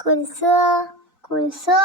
കുൽസോ കുൽസോ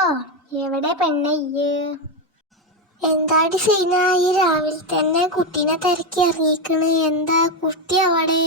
എവിടെ പെണ്ണയ്യ്? എന്താടി സീനായി രാവിലെ തന്നെ കുട്ടീനെ തിരക്കി ഇറങ്ങിക്കണ്. എന്താ കുട്ടി അവിടെ?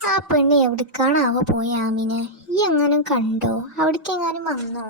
ആ പെണ്ണ് എവിടേക്കാണാവോ പോയി ആമിനെ? ഈ എങ്ങാനും കണ്ടോ? അവിടേക്ക് എങ്ങാനും വന്നോ?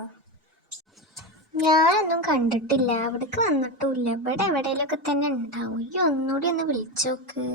ഞാനൊന്നും കണ്ടിട്ടില്ല, അവിടേക്ക് വന്നിട്ടുമില്ല. ഇവിടെ എവിടെയെങ്കിലുമൊക്കെ തന്നെ ഉണ്ടാവും. ഈ ഒന്നുകൂടി ഒന്ന് വിളിച്ചോക്ക്.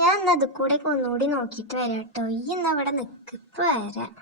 ഞാൻ എന്നാ അത് കൂടെ ഒന്നുകൂടി നോക്കിയിട്ട് വരാം കേട്ടോ. ഈ എന്നാ അവിടെ നിൽക്ക്, ഇപ്പം വരാം.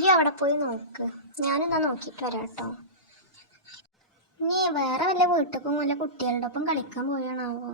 ഈ അവിടെ പോയി നോക്ക്, ഞാനെന്നാ നോക്കിയിട്ട് വരാം കേട്ടോ. നീ വേറെ വല്ല വീട്ടിലും വല്ല കുട്ടികളുടെ ഒപ്പം കളിക്കാൻ പോയാണാവോ?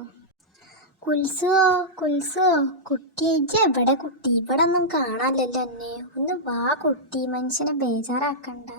കുൽസോ കുൽസോ കുട്ടി എവിടെ? കുട്ടി ഇവിടെ ഒന്നും കാണാനില്ലല്ലോ എന്നെ. ഒന്ന് വാ കുട്ടി, മനുഷ്യനെ ബേജാറാക്കണ്ട.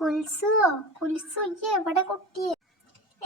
കുൽസോ കുൽസോ എവിടെ കുട്ടി?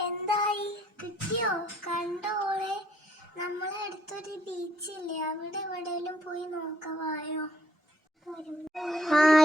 എന്തായി, കിട്ടിയോ? കണ്ടോളെ? നമ്മളെ അടുത്തൊരു ബീച്ചില്ലേ, അവിടെ എവിടെയെങ്കിലും പോയി നോക്കവായോ?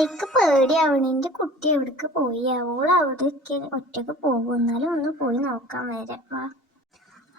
ഇക്ക് പേടിയാവണ. എൻ്റെ കുട്ടി എവിടേക്ക് പോയി? അവൾ അവിടേക്ക് ഒറ്റക്ക് പോകും. എന്നാലും ഒന്ന് പോയി നോക്കാൻ വരാം. വാ.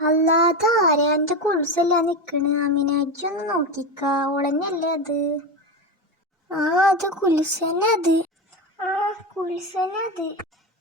അല്ലാതെ ആരാ? എൻ്റെ കുൽസല്ല നിക്കണ്. ആമിന അജ്ജൊന്ന് നോക്കിക്ക, ഓളന്നെയല്ലേ അത്? അത് കുൽസനത്. കുൽസനത്.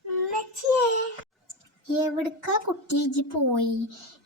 ഉമ്മച്ചിയേ, എവിടക്കാ കുട്ടി ഇജ്ജ് പോയി?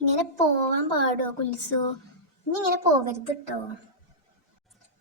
ഇങ്ങനെ പോവാൻ പാടുമോ കുൽസോ? ഇനി ഇങ്ങനെ പോവരുത് കേട്ടോ.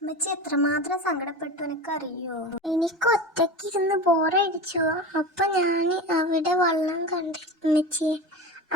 ഉമ്മച്ചി എത്രമാത്രം സങ്കടപ്പെട്ടു എനിക്കറിയോ? എനിക്ക് ഒറ്റക്കിരുന്ന് ബോറടിച്ചു. അപ്പൊ ഞാൻ അവിടെ വെള്ളം കണ്ടു ഉമ്മച്ചിയെ.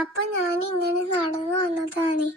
അപ്പൊ ഞാൻ ഇങ്ങനെ നടന്നു വന്നതാണ്.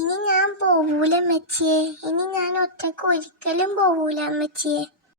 ഇനി ഞാൻ പോവൂല ഉമ്മച്ചിയെ. ഇനി ഞാൻ ഒറ്റക്ക് ഒരിക്കലും പോവൂല ഉമ്മച്ചിയെ.